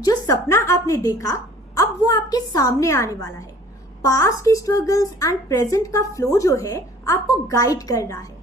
जो सपना आपने देखा अब वो आपके सामने आने वाला है। पास्ट की स्ट्रगल्स एंड प्रेजेंट का फ्लो जो है आपको गाइड कर रहा है।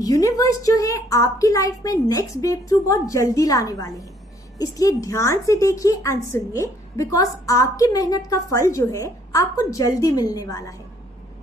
यूनिवर्स जो है आपकी लाइफ में नेक्स्ट ब्रेक थ्रू बहुत जल्दी लाने वाले हैं, इसलिए ध्यान से देखिए एंड सुनिए, बिकॉज आपकी मेहनत का फल जो है आपको जल्दी मिलने वाला है।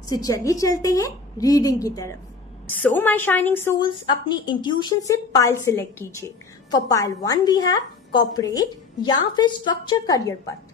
सो चलिए चलते हैं रीडिंग की तरफ। सो माय शाइनिंग सोल्स, अपनी इंट्यूशन से पाइल सिलेक्ट कीजिए। For pile 1 we have corporate या फिर structure career path,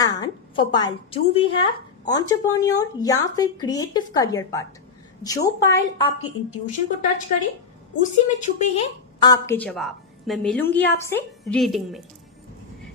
and for pile 2 we have entrepreneur या फिर क्रिएटिव करियर पथ। जो पाइल आपकी इंट्यूशन को टच करे उसी में छुपे हैं आपके जवाब। मैं मिलूंगी आपसे रीडिंग में।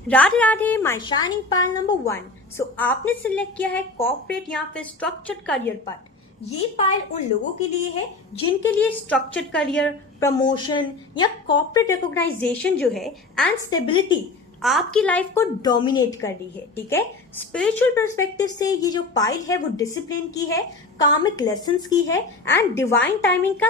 Radhe Radhe, my shining pile number 1। सो आपने सिलेक्ट किया है कॉर्पोरेट या फिर स्ट्रक्चर्ड करियर पथ। ये पाइल उन लोगों के लिए है जिनके लिए स्ट्रक्चर्ड करियर, प्रमोशन या कॉर्पोरेट रिकॉग्नाइजेशन जो है एंड स्टेबिलिटी आपकी लाइफ को डोमिनेट कर रही है। ठीक है, स्पिरिचुअल पर्सपेक्टिव से ये जो पाइल है वो डिसिप्लिन की है, कार्मिक लेसन्स की है एंड डिवाइन टाइमिंग का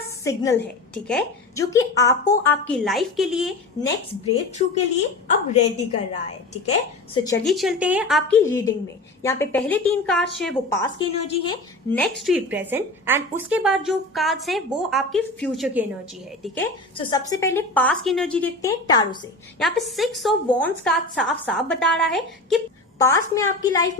सिग्नल है। ठीक है, जो कि आपको आपकी लाइफ के लिए नेक्स्ट ब्रेक थ्रू के लिए अब रेडी कर रहा है। ठीक है, सो चलिए चलते हैं आपकी रीडिंग में। यहाँ पे पहले 3 कार्ड्स हैं वो पास्ट की एनर्जी है, नेक्स्ट 3 प्रेजेंट एंड उसके बाद जो कार्ड्स हैं वो आपकी फ्यूचर की एनर्जी है। ठीक है, सो सबसे पहले पास्ट की एनर्जी देखते हैं टैरो से। यहाँ पे 6 ऑफ वॉन्ड्स कार्ड साफ साफ बता रहा है कि पास्ट में आपकी लाइफ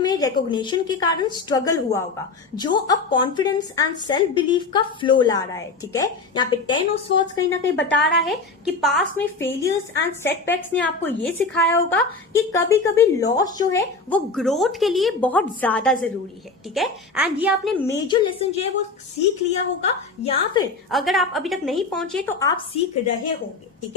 में रिकॉग्निशन के कारण स्ट्रगल हुआ होगा, जो अब कॉन्फिडेंस एंड सेल्फ बिलीफ का फ्लो ला रहा है। ठीक है, यहाँ पे 10 ऑफ स्वॉर्ड्स कहीं ना कहीं बता रहा है कि पास्ट में फेलियर्स एंड सेटबैक्स ने आपको ये सिखाया होगा कि कभी कभी लॉस जो है वो ग्रोथ के लिए बहुत ज्यादा जरूरी है। ठीक है, एंड ये आपने मेजर लेसन जो है वो सीख लिया होगा, या फिर अगर आप अभी तक नहीं पहुंचे तो आप सीख रहे होंगे। ठीक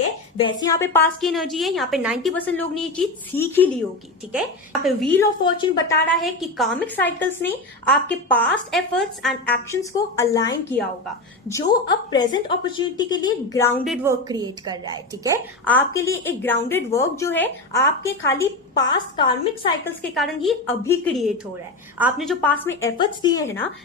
है, वैसे यहाँ पे पास्ट की एनर्जी है, यहाँ पे 90% लोग ने ये चीज सीख ही ली होगी। ठीक है, यहाँ पे व्हील ऑफ फॉर्च्यून बता रहा है कि कार्मिक साइकिल्स ने आपके पास्ट एफर्ट्स एंड एक्शंस को अलाइन किया होगा, जो अब प्रेजेंट अपॉर्चुनिटी के लिए ग्राउंडेड वर्क क्रिएट कर रहा है। ठीक है, आपके लिए एक ग्राउंडेड वर्क जो है आपके खाली पास्ट कार्मिक साइकिल्स के कारण ही अभी क्रिएट हो रहा है। आपने जो पास्ट में एफर्ट्स दिए हैं ना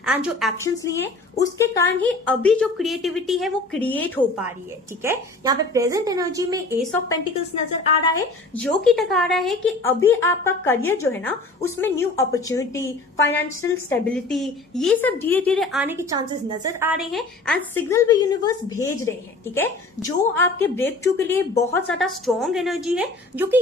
एंड जो एक्शंस लिए हैं उसके कारण ही अभी जो क्रिएटिविटी है वो क्रिएट हो पा रही है। ठीक है, यहाँ पे प्रेजेंट एनर्जी में एस ऑफ पेंटिकल्स नजर आ रहा है, जो कि दिखा रहा है कि अभी आपका करियर जो है ना उसमें न्यू अपॉर्चुनिटी, फाइनेंशियल स्टेबिलिटी, ये सब धीरे धीरे आने के चांसेस नजर आ रहे हैं एंड सिग्नल भी यूनिवर्स भेज रहे हैं। ठीक है, जो आपके ब्रेक थ्रू के लिए बहुत ज्यादा स्ट्रॉन्ग एनर्जी है जो कि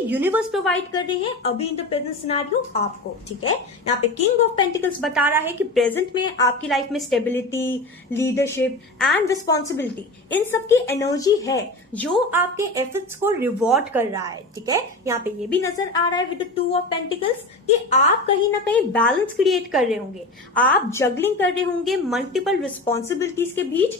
यूनिवर्स प्रोवाइड कर रहे हैं अभी इन द प्रेजेंट सिनेरियो आपको। ठीक है, यहाँ पे किंग ऑफ पेंटिकल्स बता रहा है कि प्रेजेंट में आपकी लाइफ में स्टेबिलिटी, लीडरशिप एंड रिस्पॉन्सिबिलिटी, इन सब की एनर्जी है जो आपके एफर्ट्स को रिवॉर्ड कर रहा है। ठीक है, यहाँ पे ये भी नजर आ रहा है विद द 2 ऑफ पेंटिकल्स कि आप कहीं ना कहीं बैलेंस क्रिएट कर रहे होंगे, आप जगलिंग कर रहे होंगे मल्टीपल रिस्पॉन्सिबिलिटीज के बीच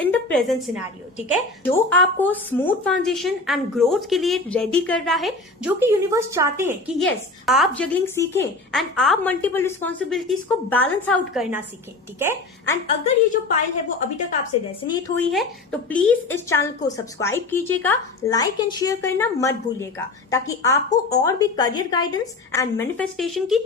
इन द प्रेजेंट सिनेरियो। ठीक है, जो आपको स्मूथ ट्रांजिशन एंड ग्रोथ के लिए रेडी कर रहा है, जो कि यूनिवर्स चाहते हैं कि यस आप जगलिंग सीखें एंड आप मल्टीपल रिस्पॉन्सिबिलिटीज को बैलेंस आउट करना सीखें। ठीक है, एंड अगर ये जो पाइल है वो अभी तक आपसे रेजोनेट हुई है तो प्लीज इस चैनल को सब्सक्राइब कीजिएगा, लाइक एंड शेयर करना मत भूलिएगा, ताकि आपको और भी करियर गाइडेंस एंड मैनिफेस्टेशन की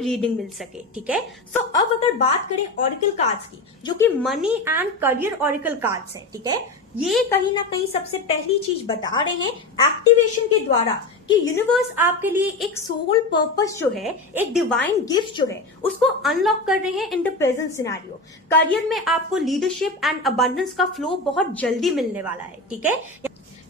रीडिंग मिल सके। ठीक है, सो अब अगर बात करें ऑरिकल कार्ड्स की, जो कि money and career auricle cards हैं। ठीक है, ये कहीं ना कहीं सबसे पहली चीज बता रहे हैं एक्टिवेशन के द्वारा कि यूनिवर्स आपके लिए एक सोल पर्पस जो है, एक डिवाइन गिफ्ट जो है उसको अनलॉक कर रहे हैं in the present scenario. Career में आपको लीडरशिप एंड अबंडेंस का फ्लो बहुत जल्दी मिलने वाला है। ठीक है,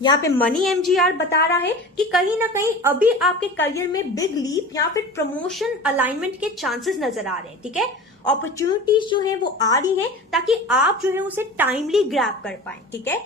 यहाँ पे मनी एमजीआर बता रहा है कि कहीं ना कहीं अभी आपके करियर में बिग लीप या फिर प्रमोशन अलाइनमेंट के चांसेस नजर आ रहे हैं। ठीक है, अपॉर्चुनिटीज जो है वो आ रही हैं ताकि आप जो है उसे टाइमली ग्रैब कर पाए। ठीक है,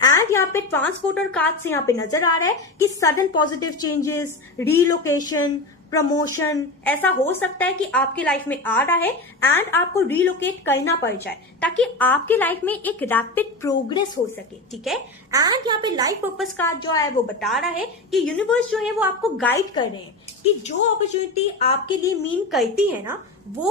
एंड यहाँ पे ट्रांसपोर्टर कार्ड से यहाँ पे नजर आ रहा है कि sudden positive changes, relocation, promotion ऐसा हो सकता है कि आपके लाइफ में आ रहा है एंड आपको रीलोकेट करना पड़ जाए ताकि आपके लाइफ में एक रैपिड प्रोग्रेस हो सके। ठीक है, एंड यहाँ पे लाइफ पर्पस कार्ड जो है वो बता रहा है कि यूनिवर्स जो है वो आपको गाइड कर रहे हैं कि जो अपॉर्चुनिटी आपके लिए मीन करती है ना वो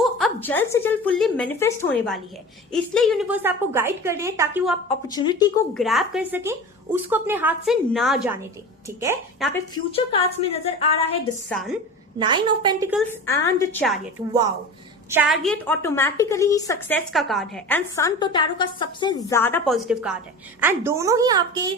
अब जल्द से जल्द फुल्ली मैनिफेस्ट होने वाली है। इसलिए यूनिवर्स आपको गाइड कर रहे हैं ताकि वो आप अपॉर्चुनिटी को ग्रैब कर सके, उसको अपने हाथ से ना जाने दें। ठीक है, यहाँ पे फ्यूचर कार्ड्स में नजर आ रहा है the sun, 9 of pentacles and the chariot. Wow, chariot automatically ही सक्सेस का कार्ड है एंड सन तो टैरो का सबसे ज्यादा पॉजिटिव कार्ड है एंड दोनों ही आपके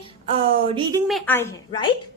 रीडिंग में आए हैं, राइट।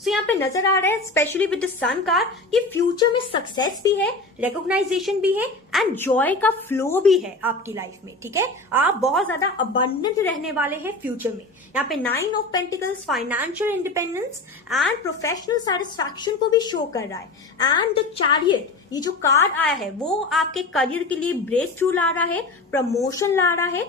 सो यहाँ पे नजर आ रहा है specially with the sun card कि फ्यूचर में सक्सेस भी है, रिकॉग्नाइजेशन भी है एंड जॉय का फ्लो भी है आपकी लाइफ में, ठीक है। आप बहुत ज्यादा अबंडेंट रहने वाले हैं फ्यूचर में। यहाँ पे 9 of pentacles financial independence and professional satisfaction को भी शो कर रहा है। एंड द चैरियट, ये जो कार्ड आया है वो आपके करियर के लिए ब्रेक थ्रू ला रहा है, प्रमोशन ला रहा है,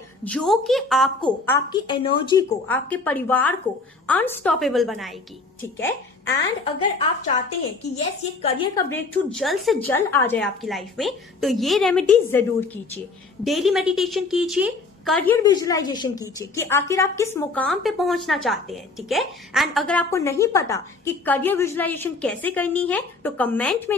जो कि आपको, आपकी एनर्जी को, आपके परिवार को अनस्टॉपेबल बनाएगी, ठीक है। एंड अगर आप चाहते हैं कि यस ये करियर का ब्रेक थ्रू जल्द से जल्द आ जाए आपकी लाइफ में, तो ये रेमेडी जरूर कीजिए। डेली मेडिटेशन कीजिए, करियर विजुअलाइजेशन कीजिए कि आखिर आप किस मुकाम पे पहुंचना चाहते हैं, ठीक है। एंड अगर आपको नहीं पता कि करियर विजुअलाइजेशन कैसे करनी है तो कमेंट में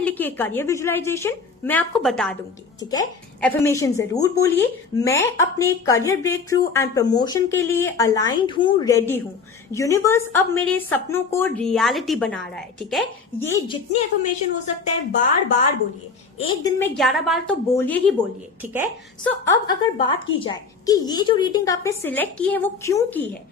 लिखिए करियर विजुअलाइजेशन, मैं आपको बता दूंगी, ठीक है। एफर्मेशन जरूर बोलिए, मैं अपने career breakthrough and promotion के लिए अलाइंड हूँ, रेडी हूँ। यूनिवर्स अब मेरे सपनों को रियलिटी बना रहा है, ठीक है। ये जितने एफर्मेशन हो सकता है बार बार बोलिए, एक दिन में 11 बार तो बोलिए ही बोलिए, ठीक है। सो अब अगर बात की जाए कि ये जो रीडिंग आपने सिलेक्ट की है वो क्यों की है,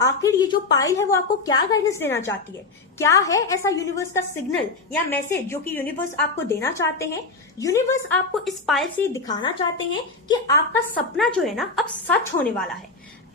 आखिर ये जो पाइल है वो आपको क्या गाइडेंस देना चाहती है, क्या है ऐसा यूनिवर्स का सिग्नल या मैसेज जो कि यूनिवर्स आपको देना चाहते हैं। यूनिवर्स आपको इस पाइल से दिखाना चाहते हैं कि आपका सपना जो है ना अब सच होने वाला है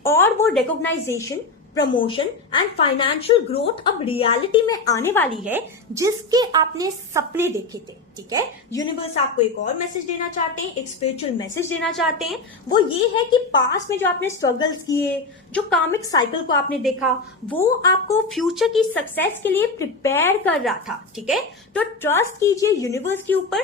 और वो recognition, promotion and financial growth अब रियलिटी में आने वाली है जिसके आपने सपने देखे थे, ठीक है। यूनिवर्स आपको एक और मैसेज देना चाहते हैं, एक स्पिरिचुअल मैसेज देना चाहते हैं। वो ये है कि पास्ट में जो आपने स्ट्रगल्स किए, जो कार्मिक साइकिल को आपने देखा, वो आपको फ्यूचर की सक्सेस के लिए प्रिपेयर कर रहा था, ठीक है। तो ट्रस्ट कीजिए यूनिवर्स के ऊपर,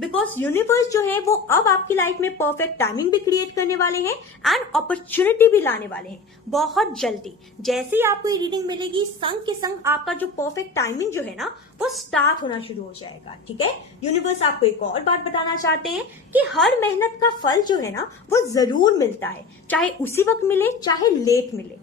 बिकॉज यूनिवर्स जो है वो अब आपकी लाइफ में परफेक्ट टाइमिंग भी क्रिएट करने वाले हैं एंड अपॉर्चुनिटी भी लाने वाले हैं बहुत जल्दी। जैसे ही आपको ये रीडिंग मिलेगी, संग के संग आपका जो परफेक्ट टाइमिंग जो है ना वो स्टार्ट होना शुरू हो जाएगा, ठीक है। यूनिवर्स आपको एक और बात बताना चाहते हैं कि हर मेहनत का फल जो है ना वो जरूर मिलता है, चाहे उसी वक्त मिले चाहे लेट मिले।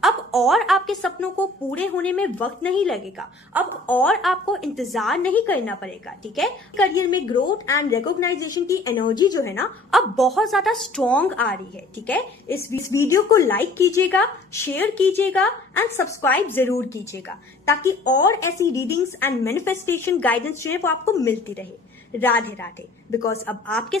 अब और आपके सपनों को पूरे होने में वक्त नहीं लगेगा, अब और आपको इंतजार नहीं करना पड़ेगा, ठीक है। करियर में ग्रोथ एंड रिकॉग्नाइजेशन की एनर्जी जो है ना अब बहुत ज्यादा स्ट्रॉन्ग आ रही है, ठीक है। इस वीडियो को लाइक कीजिएगा, शेयर कीजिएगा एंड सब्सक्राइब जरूर कीजिएगा ताकि और ऐसी रीडिंग्स एंड मैनिफेस्टेशन गाइडेंस जो है वो आपको मिलती रहे। राधे राधे, बिकॉज अब आपके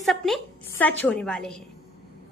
सपने सच होने वाले हैं।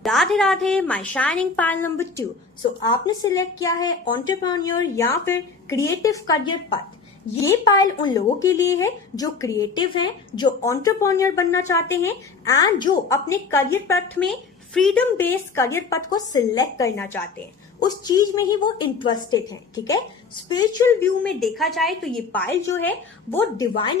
राधे राधे, माई शाइनिंग पाइल नंबर 2। सो आपने सिलेक्ट किया है एंटरप्रेन्योर या फिर क्रिएटिव करियर पथ। ये पाइल उन लोगों के लिए है जो क्रिएटिव हैं, जो एंटरप्रेन्योर बनना चाहते हैं एंड जो अपने करियर पथ में फ्रीडम बेस्ड करियर पथ को सिलेक्ट करना चाहते हैं, उस चीज में ही वो इंटरेस्टेड हैं, ठीक है। स्पिरिचुअल व्यू में देखा जाए तो ये पाइल जो है वो divine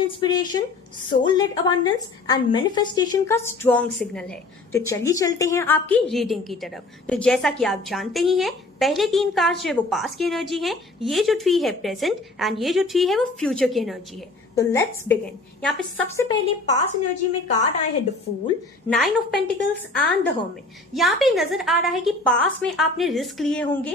inspiration, soul led abundance and manifestation का स्ट्रॉन्ग सिग्नल है। तो चलिए चलते हैं आपकी रीडिंग की तरफ। तो जैसा कि आप जानते ही हैं, पहले 3 कार्ड्स जो है वो पास्ट की एनर्जी है, ये जो 3 है प्रेजेंट एंड ये जो 3 है वो फ्यूचर की एनर्जी है। तो लेट्स बिगिन। यहाँ पे सबसे पहले पास्ट एनर्जी में कार्ड आए हैं the fool, 9 of pentacles and the hermit. यहाँ पे नजर आ रहा है कि पास्ट में आपने रिस्क लिए होंगे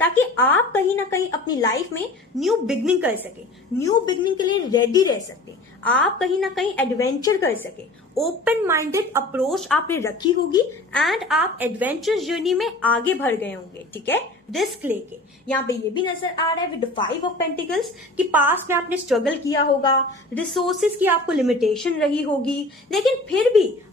ताकि आप कहीं ना कहीं अपनी लाइफ में न्यू बिगनिंग कर सके, न्यू बिगनिंग के लिए रेडी रह सकते, आप कहीं ना कहीं एडवेंचर कर सके। ओपन माइंडेड अप्रोच आपने रखी होगी एंड आप एडवेंचर जर्नी में आगे बढ़ गए होंगे, ठीक है, रिस्क लेके। यहाँ पे ये भी नजर आ रहा है विद 5 ऑफ पेंटिकल्स कि पास्ट में आपने स्ट्रगल किया होगा, रिसोर्सेज की आपको लिमिटेशन रही होगी, लेकिन फिर भी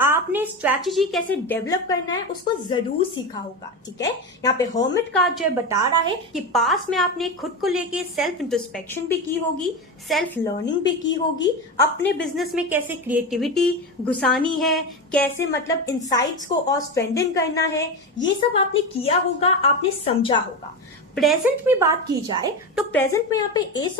आपने स्ट्रैटेजी कैसे डेवलप करना है उसको जरूर सीखा होगा, ठीक है। यहाँ पे हर्मिट कार्ड जो है बता रहा है कि पास्ट में आपने खुद को लेके सेल्फ इंट्रोस्पेक्शन भी की होगी, सेल्फ लर्निंग भी की होगी, अपने बिजनेस में कैसे क्रिएटिविटी घुसानी है, कैसे मतलब इनसाइट्स को और स्ट्रेंथन करना है, ये सब आपने किया होगा, आपने समझा होगा। प्रेजेंट में बात की जाए तो प्रेजेंट में यहाँ पे S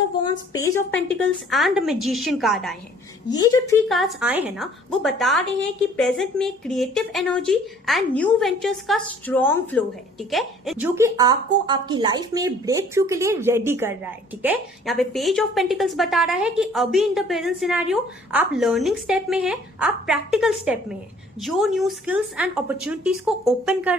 of wands, page of pentacles and the magician card आए हैं। ये जो 3 कार्ड्स आए हैं ना वो बता रहे हैं कि प्रेजेंट में creative energy and new ventures का स्ट्रॉन्ग फ्लो है, ठीक है, जो कि आपको आपकी लाइफ में ब्रेक थ्रू के लिए रेडी कर रहा है, ठीक है। यहाँ पे पेज ऑफ पेंटिकल्स बता रहा है कि अभी इन द प्रेजेंट सिनेरियो आप लर्निंग स्टेप में हैं, आप प्रैक्टिकल स्टेप में हैं, जो न्यू स्किल्स एंड अपॉर्चुनिटीज को ओपन कर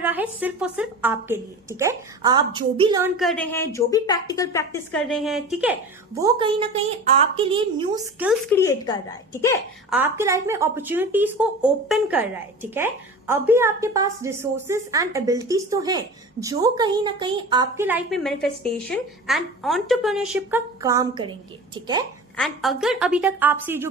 रहा है सिर्फ और सिर्फ आपके लिए, ठीक है। आप जो भी लर्न कर रहे हैं, जो भी प्रैक्टिकल प्रैक्टिस कर रहे हैं, ठीक है, वो कहीं ना कहीं आपके लिए न्यू स्किल्स क्रिएट कर रहा है, ठीक है, आपके लाइफ में अपॉर्चुनिटीज को ओपन कर रहा है, ठीक है। अभी आपके पास रिसोर्सेज एंड एबिलिटीज तो हैं जो कहीं ना कहीं आपके लाइफ में मैनिफेस्टेशन एंड एंटरप्रेन्योरशिप का काम करेंगे, ठीक है। एंड अगर अभी तक आपसे जो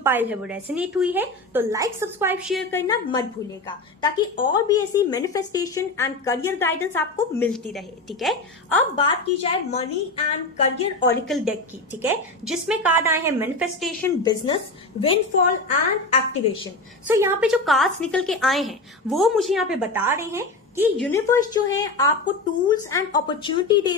पाइल है वो रेजोनेट हुई है तो लाइक, सब्सक्राइब, शेयर करना मत भूलिएगा, ताकि और भी ऐसी मैनिफेस्टेशन एंड करियर गाइडेंस आपको मिलती रहे। ठीक है, अब बात की जाए money and career oracle deck की। ठीक है, जिसमें कार्ड आए हैं manifestation, business, windfall and activation. So यहाँ पे जो कार्ड्स निकल के आए हैं वो मुझे यहाँ पे बता रहे हैं कि यूनिवर्स जो है आपको टूल्स एंड अपॉर्चुनिटी दे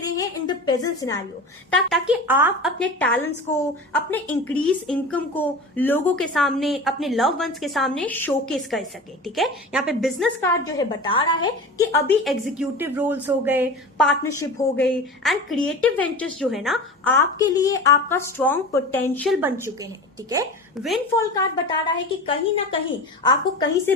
रहे हैं इन द प्रेजेंट सिनेरियो, ताकि आप अपने टैलेंट्स को, अपने इंक्रीज इनकम को लोगों के सामने, अपने लव वंस के सामने शोकेस कर सके। ठीक है, यहाँ पे बिजनेस कार्ड जो है बता रहा है कि अभी एग्जीक्यूटिव रोल्स हो गए, पार्टनरशिप हो गई एंड क्रिएटिव वेंचर्स जो है ना आपके लिए आपका स्ट्रॉन्ग पोटेंशियल बन चुके हैं। ठीक है, विंडफॉल कार्ड बता रहा है कि कहीं ना कहीं आपको कहीं से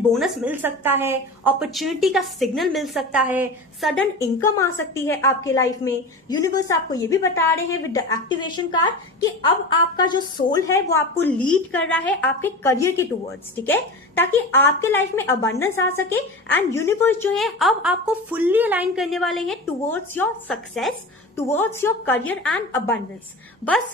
बोनस मिल सकता है, अपॉर्चुनिटी का सिग्नल मिल सकता है, सडन इनकम आ सकती है आपके लाइफ में। यूनिवर्स आपको ये भी बता रहे हैं विद द एक्टिवेशन कार्ड कि अब आपका जो सोल है वो आपको लीड कर रहा है आपके करियर के टूवर्ड्स। ठीक है, ताकि आपके लाइफ में अबंडेंस आ सके एंड यूनिवर्स जो है अब आपको फुल्ली अलाइन करने वाले हैं towards your success, towards your career and abundance. बस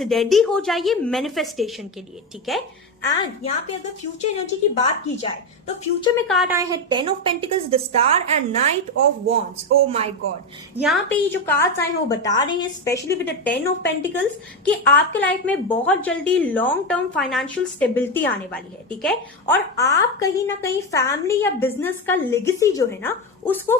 रेडी हो जाइए मैनिफेस्टेशन के लिए। ठीक है, एंड यहाँ पे अगर फ्यूचर एनर्जी की बात की जाए तो फ्यूचर में कार्ड आए हैं 10 of pentacles, the star and night of wands. Oh my God, यहाँ पे ये जो कार्ड्स आए हैं वो बता रहे हैं specially with the 10 of pentacles कि आपके लाइफ में बहुत जल्दी लॉन्ग टर्म फाइनेंशियल स्टेबिलिटी आने वाली है। ठीक है, और आप कहीं ना कहीं फैमिली या बिजनेस का लेगेसी जो है ना उसको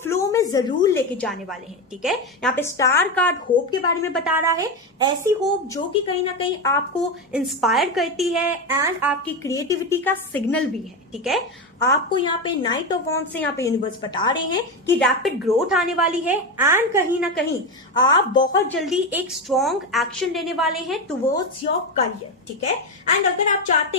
फ्लो में जरूर लेके जाने वाले हैं। ठीक है, यहाँ पे स्टार कार्ड होप के बारे में बता रहा है, ऐसी होप जो कि कहीं ना कहीं आपको इंस्पायर करती है एंड आपकी क्रिएटिविटी का सिग्नल भी है। ठीक है, आपको यहाँ पे नाइट ऑफ वॉन्ड्स से यहाँ पे यूनिवर्स बता रहे हैं कि रैपिड ग्रोथ आने वाली है एंड कहीं ना कहीं आप बहुत जल्दी एक स्ट्रॉन्ग एक्शन लेने वाले हैं टुवर्ड्स योर करियर। ठीक है, एंड अगर आप चाहते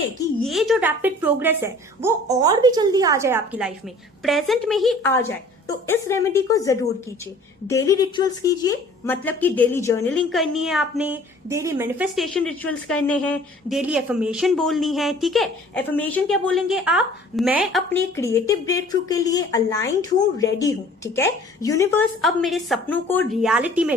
हैं कि ये जो रैपिड प्रोग्रेस है वो और भी जल्दी आ जाए आपकी लाइफ में, प्रेजेंट में ही आ जाए, तो इस रेमेडी को जरूर कीजिए। डेली रिचुअल्स कीजिए, मतलब कि डेली जर्नलिंग करनी है आपने, डेली मैनिफेस्टेशन रिचुअल्स करने हैं, डेली एफर्मेशन बोलनी है। ठीक है, एफर्मेशन क्या बोलेंगे आप? मैं अपने क्रिएटिव ब्रेक थ्रू के लिए अलाइंड हूँ, रेडी हूँ। ठीक है, यूनिवर्स अब मेरे सपनों को रियलिटी में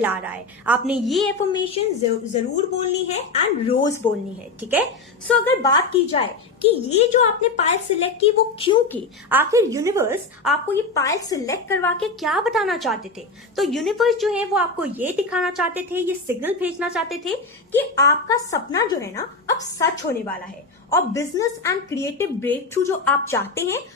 ला रहा है। आपने ये एफर्मेशन जरूर बोलनी है एंड रोज बोलनी है। ठीक है, सो अगर बात की जाए कि ये जो आपने पायल सिलेक्ट की वो क्यों की, आखिर यूनिवर्स आपको ये पायल सिलेक्ट करवा के क्या बताना चाहते थे? तो यूनिवर्स जो है वो आपको ये दिखाना चाहते थे, ये सिग्नल भेजना चाहते थे कि आपका सपना जो है ना अब सच होने वाला है और business and creative breakthrough जो आप चाहते हैं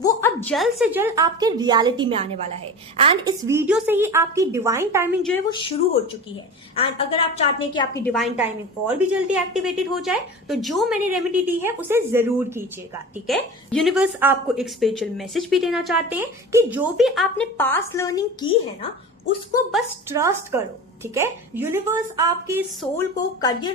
वो अब जल्द से जल्द आपके रियलिटी में आने वाला है। एंड इस वीडियो से ही आपकी डिवाइन टाइमिंग जो है वो शुरू हो चुकी है। एंड अगर आप चाहते हैं कि आपकी डिवाइन टाइमिंग और भी जल्दी एक्टिवेटेड हो जाए तो जो मैंने रेमेडी दी है उसे जरूर कीजिएगा। ठीक है, यूनिवर्स आपको एक स्पेशल मैसेज भी देना चाहते हैं कि जो भी आपने पास्ट लर्निंग की है ना उसको बस ट्रस्ट करो। ठीक है, यूनिवर्स आपके सोल को करियर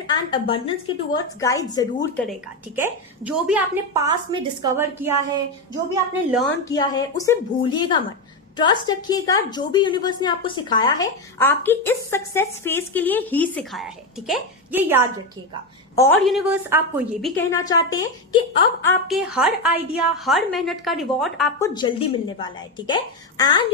एंड अबंडेंस के टुवर्ड्स गाइड जरूर करेगा। ठीक है, जो भी आपने पास्ट में डिस्कवर किया है, जो भी आपने लर्न किया है उसे भूलिएगा मत, ट्रस्ट रखिएगा। जो भी यूनिवर्स ने आपको सिखाया है आपकी इस सक्सेस फेज के लिए ही सिखाया है। ठीक है, ये याद रखिएगा। और यूनिवर्स आपको ये भी कहना चाहते हैं कि अब आपके हर आइडिया, हर मेहनत का रिवॉर्ड आपको जल्दी मिलने वाला है। ठीक है, एंड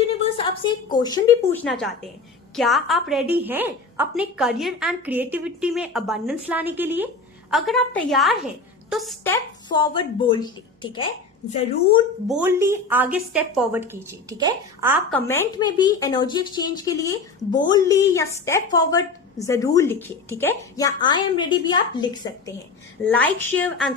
यूनिवर्स आपसे एक क्वेश्चन भी पूछना चाहते हैं, क्या आप रेडी हैं अपने करियर एंड क्रिएटिविटी में अबंडेंस लाने के लिए? अगर आप तैयार हैं तो स्टेप फॉरवर्ड बोल्डली। ठीक है, जरूर बोल्डली आगे स्टेप फॉरवर्ड कीजिए। ठीक है, आप कमेंट में भी एनर्जी एक्सचेंज के लिए बोल्डली या स्टेप फॉरवर्ड जरूर लिखिए। ठीक है, या आई एम रेडी भी आप लिख सकते हैं। लाइक, शेयर एंड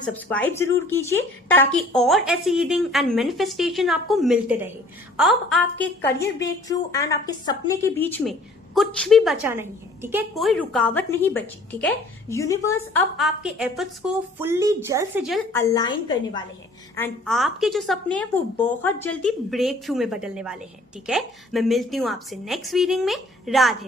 सब्सक्राइब जरूर कीजिए ताकि और ऐसी रीडिंग एंड मैनिफेस्टेशन आपको मिलते रहे। अब आपके करियर ब्रेक थ्रू एंड आपके सपने के बीच में कुछ भी बचा नहीं है। ठीक है, कोई रुकावट नहीं बची। ठीक है, यूनिवर्स अब आपके एफर्ट्स को फुल्ली जल्द से जल्द अलाइन करने वाले हैं एंड आपके जो सपने हैं वो बहुत जल्दी ब्रेक थ्रू में बदलने वाले हैं। ठीक है, मैं मिलती हूँ आपसे नेक्स्ट रीडिंग में। राधे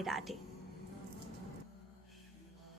राधे।